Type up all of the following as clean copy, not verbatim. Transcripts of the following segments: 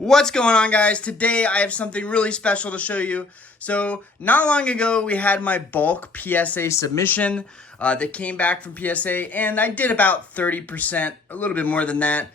What's going on, guys? Today I have something really special to show you. So not long ago we had my bulk PSA submission that came back from PSA, and I did about 30%, a little bit more than that,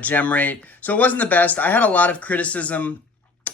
gem rate. So it wasn't the best. I had a lot of criticism,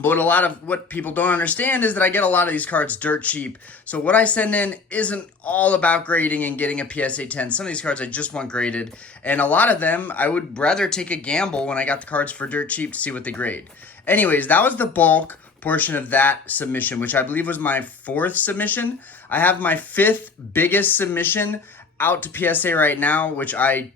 but a lot of what people don't understand is that I get a lot of these cards dirt cheap. So what I send in isn't all about grading and getting a PSA 10. Some of these cards I just want graded. And a lot of them, I would rather take a gamble when I got the cards for dirt cheap to see what they grade. Anyways, that was the bulk portion of that submission, which I believe was my 4th submission. I have my 5th biggest submission out to PSA right now, which I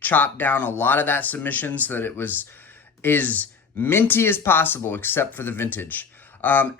chopped down a lot of that submission so that it is minty as possible, except for the vintage.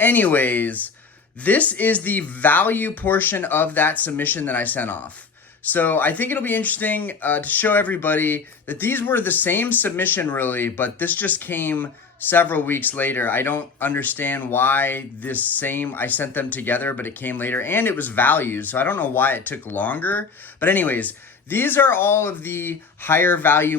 Anyways, this is the value portion of that submission that I sent off. So I think it'll be interesting to show everybody that these were the same submission really, but this just came several weeks later. I don't understand why I sent them together, but it came later, and it was value, so I don't know why it took longer. But anyways, these are all of the higher value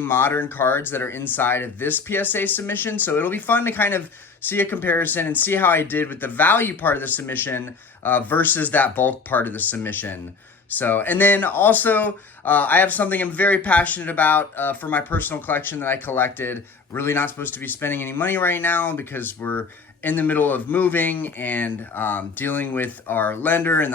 modern cards that are inside of this PSA submission. So it'll be fun to kind of see a comparison and see how I did with the value part of the submission versus that bulk part of the submission. So, and then also, I have something I'm very passionate about for my personal collection that I collected. Really not supposed to be spending any money right now because we're in the middle of moving and dealing with our lender and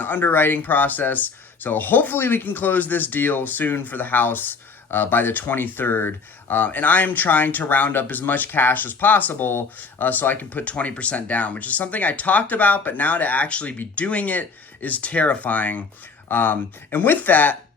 the underwriting process. So hopefully we can close this deal soon for the house by the 23rd. And I'm trying to round up as much cash as possible so I can put 20% down, which is something I talked about, but now to actually be doing it is terrifying. And with that,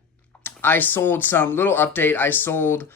I sold some little update. I sold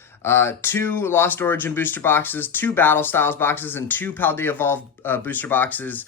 2 Lost Origin booster boxes, 2 Battle Styles boxes, and 2 Paldea Evolved booster boxes.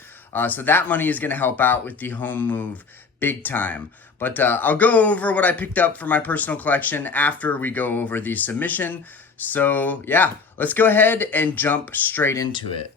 So that money is going to help out with the home move big time. But I'll go over what I picked up for my personal collection after we go over the submission. So yeah, let's go ahead and jump straight into it.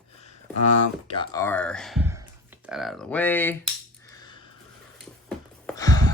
Get that out of the way.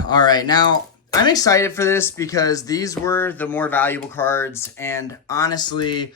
All right, now I'm excited for this because these were the more valuable cards, and honestly,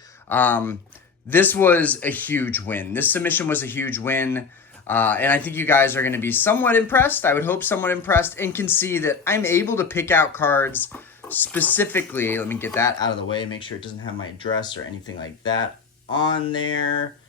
this was a huge win. This submission was a huge win, and I think you guys are going to be somewhat impressed. I would hope somewhat impressed, and can see that I'm able to pick out cards specifically. Let me get that out of the way, make sure it doesn't have my address or anything like that on there.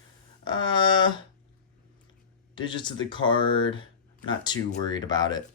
Digits of the card, not too worried about it.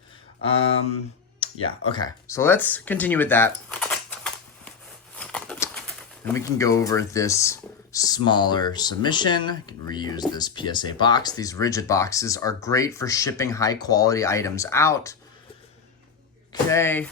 Yeah, okay. So let's continue with that. And we can go over this smaller submission. I can reuse this PSA box. These rigid boxes are great for shipping high quality items out. Okay.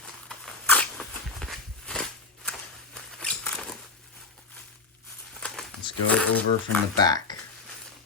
Let's go over from the back.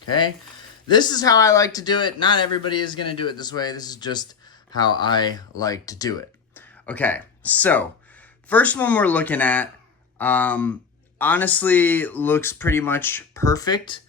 Okay. This is how I like to do it. Not everybody is going to do it this way. This is just how I like to do it. Okay, so first one we're looking at, honestly looks pretty much perfect.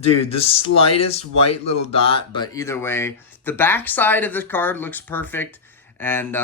Dude, the slightest white little dot, but either way, the back side of the card looks perfect. And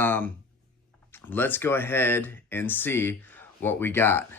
let's go ahead and see what we got.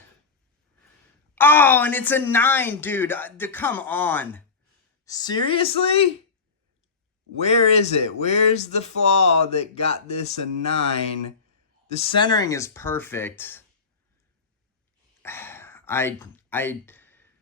Oh, and it's a 9, dude. Come on. Seriously? Where is it? Where's the flaw that got this a 9? The centering is perfect. I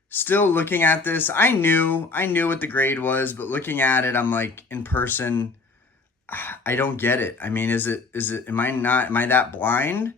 still looking at this. I knew what the grade was, but looking at it, I'm like, in person, I don't get it. I mean, am I that blind?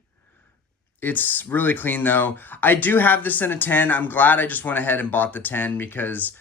It's really clean though. I do have this in a 10. I'm glad I just went ahead and bought the 10 because,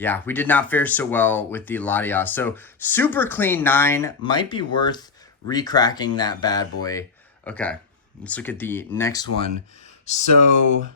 yeah, we did not fare so well with the Latias. So super clean 9. Might be worth recracking that bad boy. Okay, let's look at the next one. So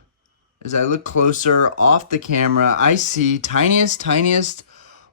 as I look closer off the camera, I see tiniest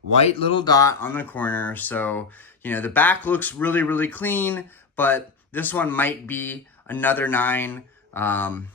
white little dot on the corner. So, you know, the back looks really, really clean, but this one might be another 9. Oh,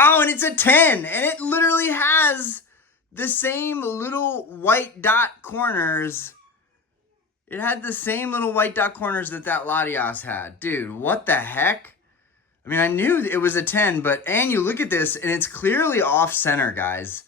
and it's a 10, and it literally has the same little white dot corners. It had the same little white dot corners that Latias had. Dude, what the heck? I mean, I knew it was a 10, and you look at this and it's clearly off center, guys.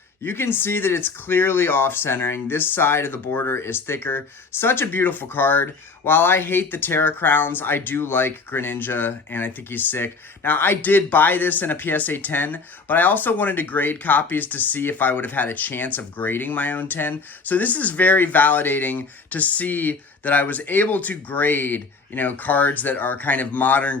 You can see that it's clearly off centering. This side of the border is thicker. Such a beautiful card. While I hate the Terra Crowns, I do like Greninja, and I think he's sick. Now, I did buy this in a PSA 10, but I also wanted to grade copies to see if I would have had a chance of grading my own 10. So this is very validating to see that I was able to grade, you know, cards that are kind of modern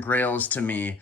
grails to me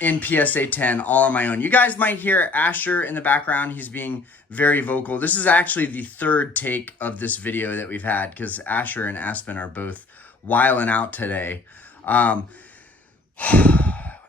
in PSA 10 all on my own. You guys might hear Asher in the background. He's being very vocal. This is actually the third take of this video that we've had because Asher and Aspen are both wiling out today.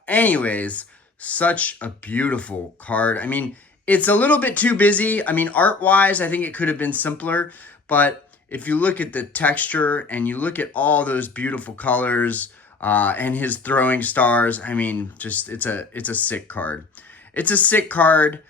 Anyways, such a beautiful card. I mean, it's a little bit too busy. I mean, art-wise, I think it could have been simpler, but if you look at the texture and you look at all those beautiful colors and his throwing stars, I mean, just it's a sick card. It's a sick card.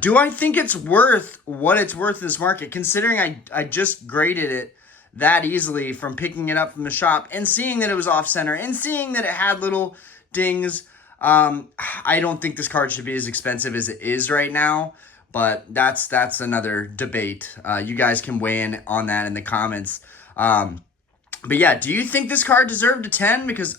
Do I think it's worth what it's worth in this market, considering I just graded it that easily from picking it up from the shop and seeing that it was off center and seeing that it had little dings? I don't think this card should be as expensive as it is right now. But that's another debate. You guys can weigh in on that in the comments. But yeah, do you think this card deserved a 10? Because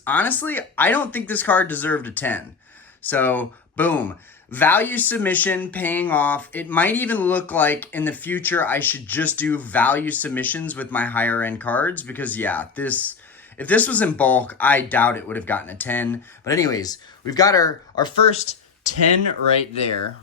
honestly, I don't think this card deserved a 10. So, boom. Value submission paying off. It might even look like in the future I should just do value submissions with my higher end cards. Because yeah, if this was in bulk, I doubt it would have gotten a 10. But anyways, we've got our first 10 right there.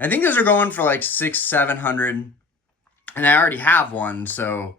I think those are going for like 600-700, and I already have one, so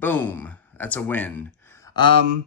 boom, that's a win. So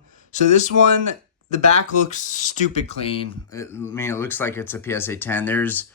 this one, the back looks stupid clean. I mean, it looks like it's a PSA 10. There's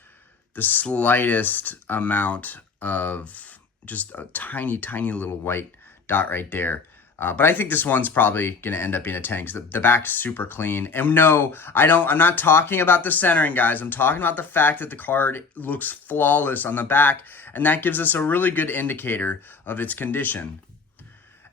the slightest amount of just a tiny, tiny little white dot right there. But I think this one's probably going to end up being a 10 because the back's super clean. And no, I'm not talking about the centering, guys. I'm talking about the fact that the card looks flawless on the back, and that gives us a really good indicator of its condition.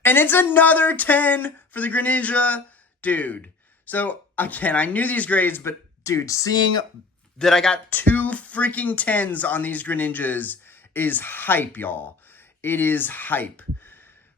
And it's another 10 for the Greninja. Dude. So, again, I knew these grades, but, dude, seeing that I got 2 freaking 10s on these Greninjas is hype, y'all. It is hype.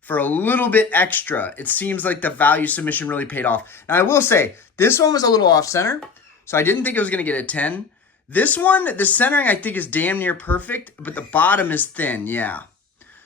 For a little bit extra, it seems like the value submission really paid off. Now, I will say, this one was a little off-center, so I didn't think it was going to get a 10. This one, the centering, I think, is damn near perfect, but the bottom is thin, yeah.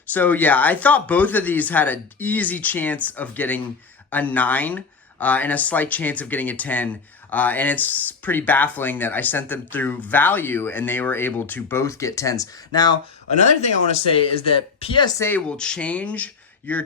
So, yeah, I thought both of these had an easy chance of getting a 9 and a slight chance of getting a 10. And it's pretty baffling that I sent them through value and they were able to both get 10s. Now, another thing I want to say is that PSA will change your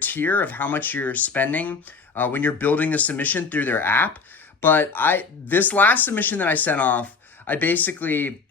tier of how much you're spending when you're building the submission through their app. But this last submission that I sent off, I basically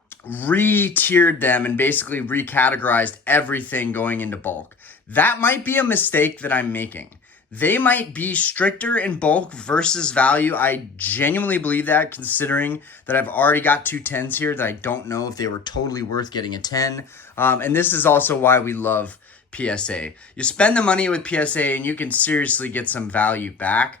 re-tiered them and basically recategorized everything going into bulk. That might be a mistake that I'm making. They might be stricter in bulk versus value. I genuinely believe that, considering that I've already got 2 10s here that I don't know if they were totally worth getting a 10. And this is also why we love PSA. You spend the money with PSA and you can seriously get some value back.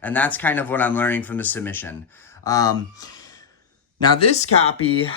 And that's kind of what I'm learning from the submission. Now this copy,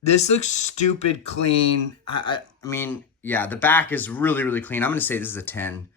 this looks stupid clean. I mean, yeah, the back is really, really clean. I'm going to say this is a 10.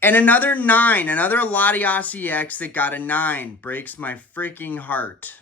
And another 9, another Latias EX that got a 9. Breaks my freaking heart.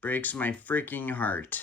Breaks my freaking heart.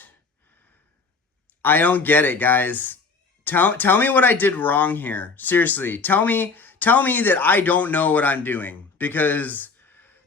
I don't get it, guys. Tell me what I did wrong here. Seriously, tell me that I don't know what I'm doing, because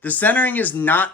the centering is not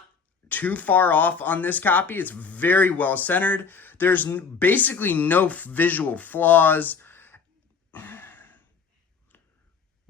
too far off on this copy. It's very well centered. There's basically no visual flaws.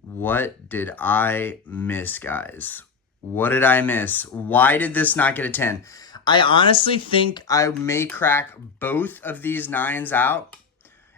What did I miss, guys? What did I miss? Why did this not get a 10? I honestly think I may crack both of these 9s out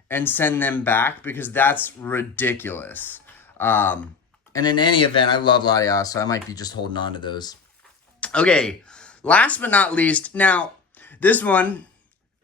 and send them back, because that's ridiculous. And in any event, I love Latias, so I might be just holding on to those. Okay, last but not least, now, this one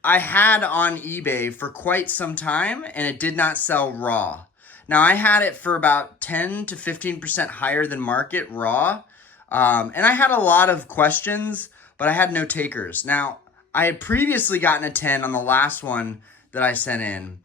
I had on eBay for quite some time, and it did not sell raw. Now, I had it for about 10 to 15% higher than market raw. And I had a lot of questions, but I had no takers. Now, I had previously gotten a 10 on the last one that I sent in.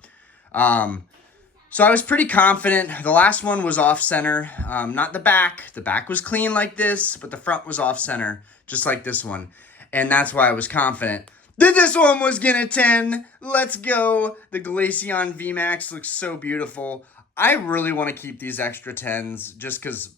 So I was pretty confident. The last one was off center, not the back. The back was clean like this, but the front was off center, just like this one. And that's why I was confident that this one was gonna 10. Let's go. The Glaceon VMAX looks so beautiful. I really want to keep these extra 10s just because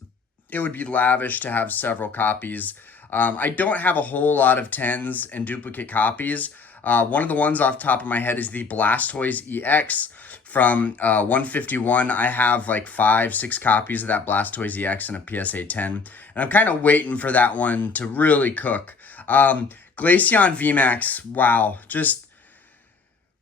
it would be lavish to have several copies. I don't have a whole lot of 10s and duplicate copies. One of the ones off the top of my head is the Blastoise EX from 151. I have like 5-6 copies of that Blastoise EX and a PSA 10. And I'm kind of waiting for that one to really cook. Glaceon VMAX, wow. Just,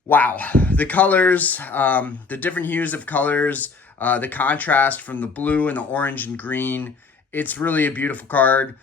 wow. The colors, the different hues of colors, the contrast from the blue and the orange and green. It's really a beautiful card.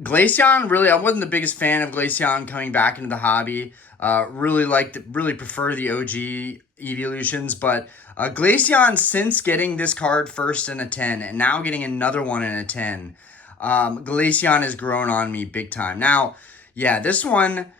Glaceon, really, I wasn't the biggest fan of Glaceon coming back into the hobby. Really prefer the OG evolutions, but Glaceon, since getting this card first in a 10 and now getting another one in a 10, Glaceon has grown on me big time. Now, yeah, this one,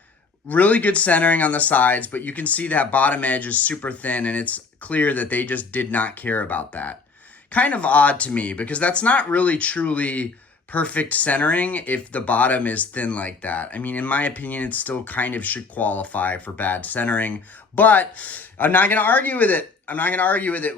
really good centering on the sides, but you can see that bottom edge is super thin, and it's clear that they just did not care about that. Kind of odd to me, because that's not really truly perfect centering if the bottom is thin like that. I mean, in my opinion, it still kind of should qualify for bad centering, but I'm not going to argue with it.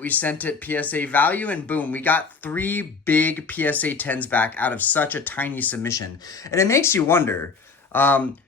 We sent it PSA value, and boom, we got 3 big PSA 10s back out of such a tiny submission. And it makes you wonder,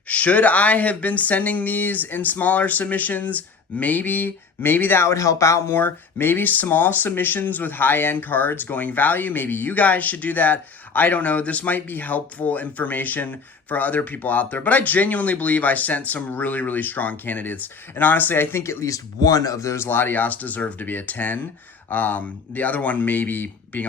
should I have been sending these in smaller submissions? Maybe that would help out more. Maybe small submissions with high-end cards going value. Maybe you guys should do that. I don't know. This might be helpful information for other people out there. But I genuinely believe I sent some really, really strong candidates. And honestly, I think at least one of those Latias deserved to be a 10. The other one, maybe being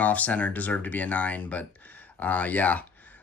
off-center, deserved to be a 9. But yeah.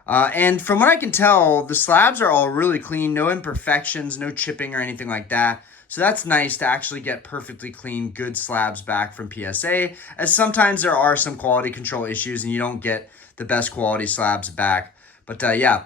And from what I can tell, the slabs are all really clean. No imperfections, no chipping or anything like that. So that's nice to actually get perfectly clean, good slabs back from PSA, as sometimes there are some quality control issues and you don't get the best quality slabs back. But yeah,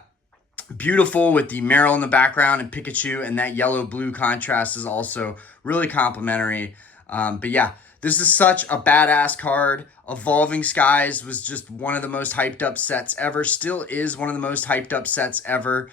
beautiful with the Meryl in the background and Pikachu, and that yellow-blue contrast is also really complimentary. But yeah, this is such a badass card. Evolving Skies was just one of the most hyped up sets ever, still is one of the most hyped up sets ever.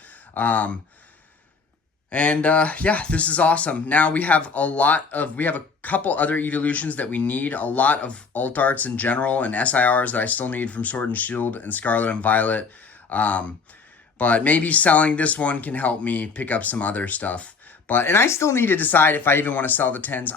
Yeah, this is awesome. Now we have a couple other evolutions that we need, a lot of alt arts in general, and SIRs that I still need from Sword and Shield and Scarlet and Violet. But maybe selling this one can help me pick up some other stuff. And I still need to decide if I even want to sell the 10s.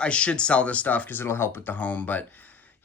I should sell this stuff because it'll help with the home. But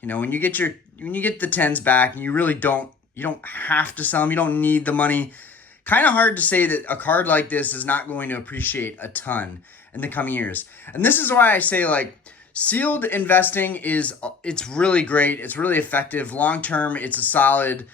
you know, when you get the 10s back, and you don't have to sell them. You don't need the money. Kind of hard to say that a card like this is not going to appreciate a ton in the coming years. And this is why I say, like, sealed investing it's really great. It's really effective. Long term, it's a solid,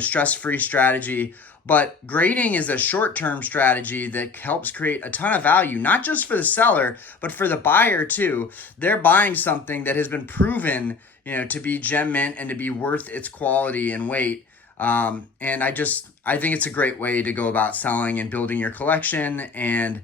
stress-free strategy. But grading is a short-term strategy that helps create a ton of value, not just for the seller, but for the buyer too. They're buying something that has been proven, to be gem mint and to be worth its quality and weight. And I think it's a great way to go about selling and building your collection. And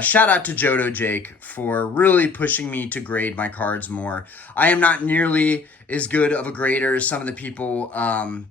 shout out to Jodo Jake for really pushing me to grade my cards more. I am not nearly as good of a grader as some of the people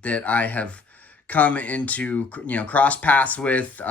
that I have come into, cross paths with.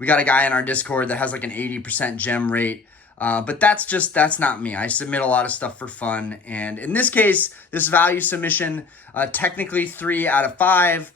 We got a guy in our Discord that has like an 80% gem rate. But that's not me. I submit a lot of stuff for fun. And in this case, this value submission, technically 3 out of 5,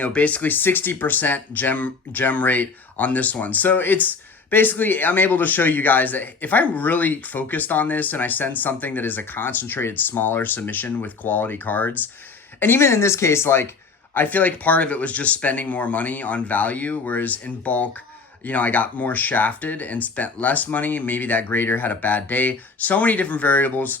basically 60% gem rate on this one. So it's basically, I'm able to show you guys that if I'm really focused on this and I send something that is a concentrated, smaller submission with quality cards, and even in this case, like, I feel like part of it was just spending more money on value, whereas in bulk, I got more shafted and spent less money. Maybe that grader had a bad day. So many different variables,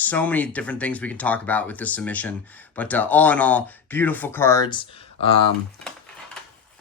so many different things we can talk about with this submission. But all in all, beautiful cards.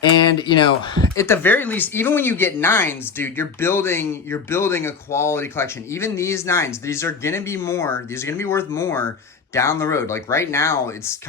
And, you know, at the very least, even when you get 9s, dude, you're building a quality collection. Even these 9s, these are going to be worth more down the road. Like right now, it's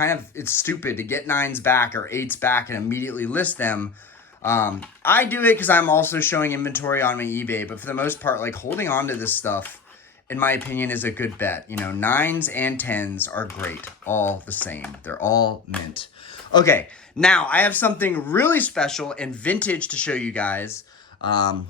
stupid to get 9s back or 8s back and immediately list them. I do it because I'm also showing inventory on my eBay, but for the most part, like holding on to this stuff, in my opinion, is a good bet. You know, 9s and 10s are great, all the same. They're all mint. Okay, now I have something really special and vintage to show you guys. So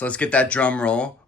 let's get that drum roll.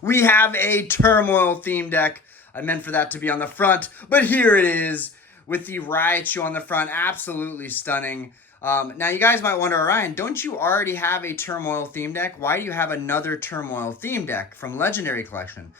We have a turmoil theme deck. I meant for that to be on the front, but here it is with the Raichu on the front. Absolutely stunning. Now, you guys might wonder, Ryan, don't you already have a Turmoil theme deck? Why do you have another Turmoil theme deck from Legendary Collection?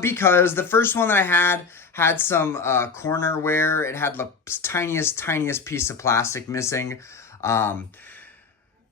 Because the first one that I had some corner wear. It had the tiniest piece of plastic missing.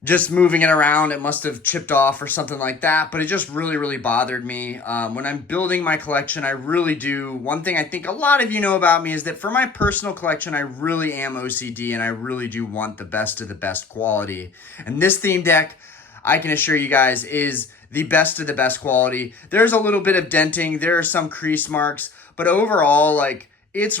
Just moving it around, it must have chipped off or something like that, but it just really bothered me. When I'm building my collection, I really do. One thing I think a lot of you know about me is that for my personal collection, I really am OCD and I really do want the best of the best quality. And this theme deck, I can assure you guys, is the best of the best quality. There's a little bit of denting, there are some crease marks, but overall, like, it's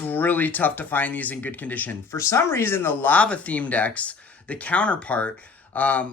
really tough to find these in good condition. For some reason, the Lava theme decks, the counterpart,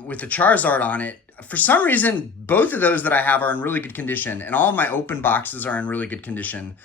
with the Charizard on it, for some reason, both of those that I have are in really good condition, and all of my open boxes are in really good condition.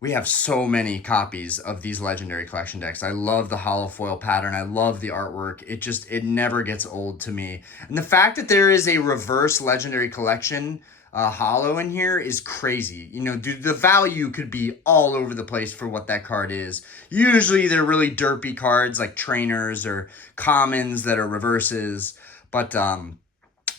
We have so many copies of these Legendary Collection decks. I love the hollow foil pattern. I love the artwork. It never gets old to me. And the fact that there is a reverse Legendary Collection hollow in here is crazy. You know, dude, the value could be all over the place for what that card is. Usually they're really derpy cards like trainers or commons that are reverses, but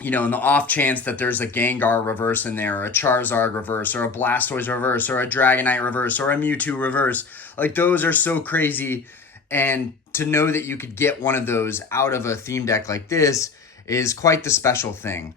you know, in the off chance that there's a Gengar reverse in there, or a Charizard reverse, or a Blastoise reverse, or a Dragonite reverse, or a Mewtwo reverse, like those are so crazy. And to know that you could get one of those out of a theme deck like this is quite the special thing.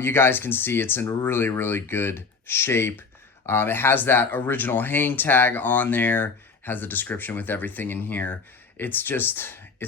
You guys can see it's in really good shape. It has that original hang tag on there, has the description with everything in here. It's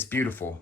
beautiful.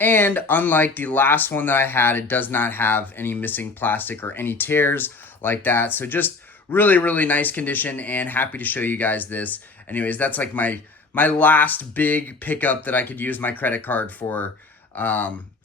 And unlike the last one that I had, it does not have any missing plastic or any tears like that. So just really nice condition, and happy to show you guys this. Anyways, that's like my last big pickup that I could use my credit card for.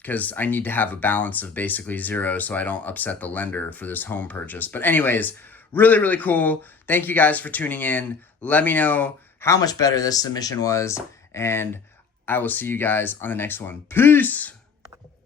Because I need to have a balance of basically 0 so I don't upset the lender for this home purchase. But anyways, really cool. Thank you guys for tuning in. Let me know how much better this submission was, and I will see you guys on the next one. Peace!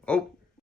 Oh.